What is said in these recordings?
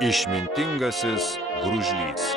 Išmintingasis gružlys.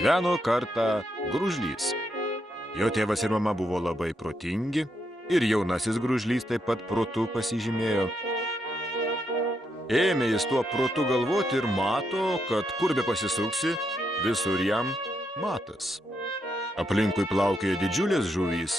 Gyveno kartą gružlys. Jo tėvas ir mama buvo labai protingi ir jaunasis gružlys taip pat protu pasižymėjo. Ėmė jis tuo protu galvoti ir mato, kad kur be pasisuksi, visur jam matas. Aplinkui plaukioja didžiulės žuvys,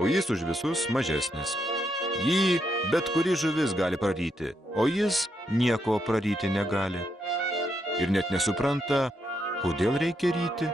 o jis už visus mažesnis. Jį bet kuri žuvis gali praryti, o jis nieko praryti negali. Ir net nesupranta, kodėl reikia ryti.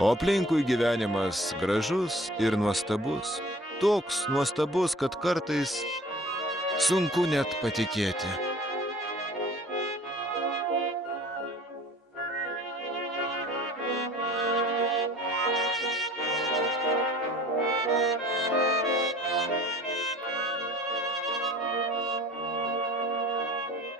O aplinkui gyvenimas gražus ir nuostabus. Toks nuostabus, kad kartais sunku net patikėti.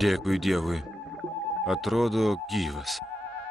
Dėkui Dievui, atrodo gyvas,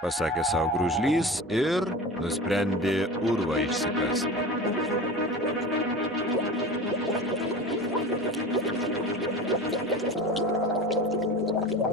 pasakė savo gružlys ir nusprendė urvą išsikasti.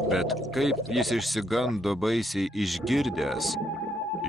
Bet kaip jis išsigando baisiai išgirdęs: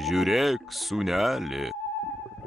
žiūrėk, sūneli,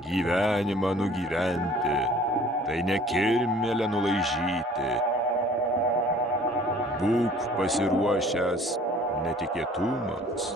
gyvenimą nugyventi, tai ne kirmėlę nulaižyti. Būk pasiruošęs netikėtumams.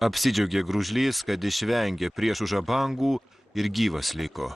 Apsidžiaugė gružlys, kad išvengė priešų žabangų ir gyvas liko.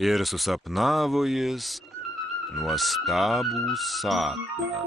Ir susapnavo jis nuostabų sapną.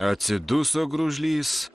Atsiduso gružlys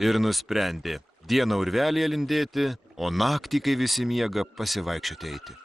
ir nusprendė dieną urvelėje lindėti, o naktį, kai visi miega, pasivaikščioti eiti.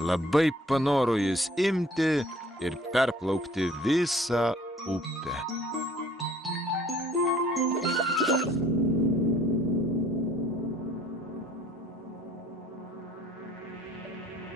Labai panoro jis imti ir perplaukti visą upę.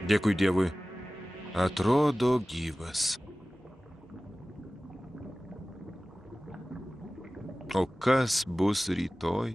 Dėkui Dievui, atrodo gyvas. O kas bus rytoj?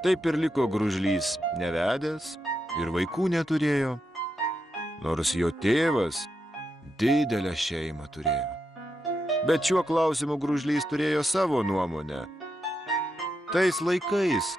Taip ir liko gružlys nevedęs ir vaikų neturėjo, nors jo tėvas didelę šeimą turėjo. Bet šiuo klausimu gružlys turėjo savo nuomonę. Tais laikais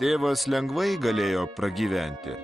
tėvas lengvai galėjo pragyventi.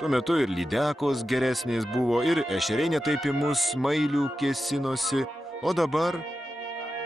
Tuo metu ir lydekos geresnės buvo, ir ešeriai netaip į mus mailių kėsinosi, o dabar,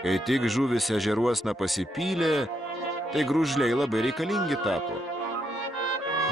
kai tik žuvis ežeruosna pasipylė, tai gružliai labai reikalingi tapo.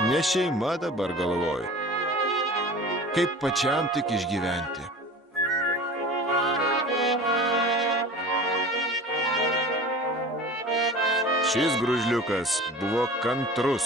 Ne šeima dabar galvoju, kaip pačiam tik išgyventi. Šis gružliukas buvo kantrus,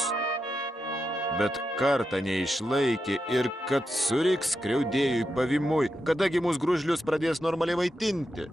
bet kartą neišlaikė ir kad suriks skriaudėjui pavimui, kadagi mūsų gružlius pradės normaliai maitinti.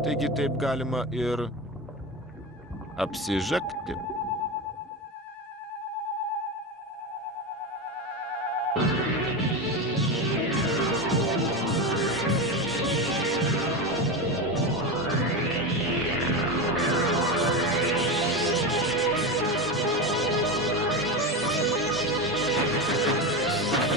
Taigi taip galima ir apsižakti.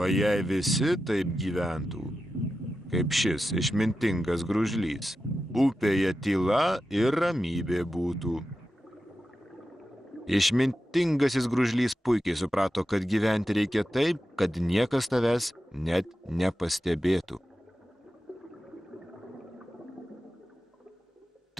Va jei visi taip gyventų, kaip šis išmintingas gružlys, upėje tyla ir ramybė būtų. Išmintingasis gružlys puikiai suprato, kad gyventi reikia taip, kad niekas tavęs net nepastebėtų.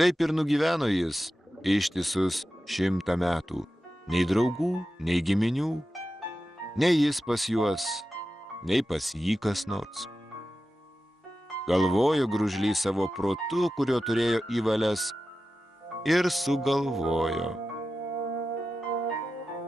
Taip ir nugyveno jis ištisus 100 metų. Nei draugų, nei giminių, nei jis pas juos, nei pas jį kas nors. Galvojo gružlys savo protu, kurio turėjo įvalias, ir sugalvojo.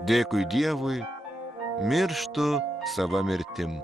Dėkui Dievui, mirštu sava mirtim,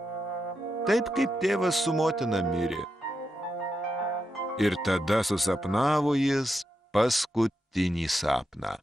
taip kaip tėvas su motina mirė. Ir tada susapnavo jis paskutinį sapną.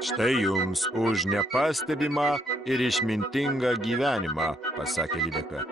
Štai jums už nepastebimą ir išmintingą gyvenimą, pasakė lydeka.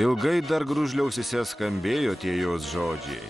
Ilgai dar gružliausyse skambėjo tie jos žodžiai.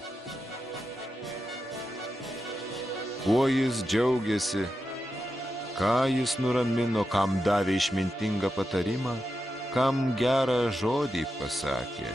Kuo jis džiaugiasi, ką jis nuramino, kam davė išmintingą patarimą, kam gerą žodį pasakė.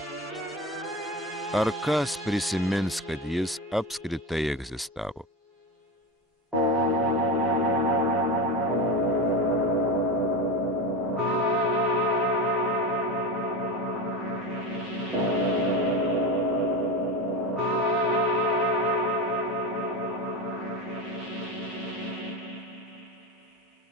Ar kas prisimins, kad jis apskritai egzistavo?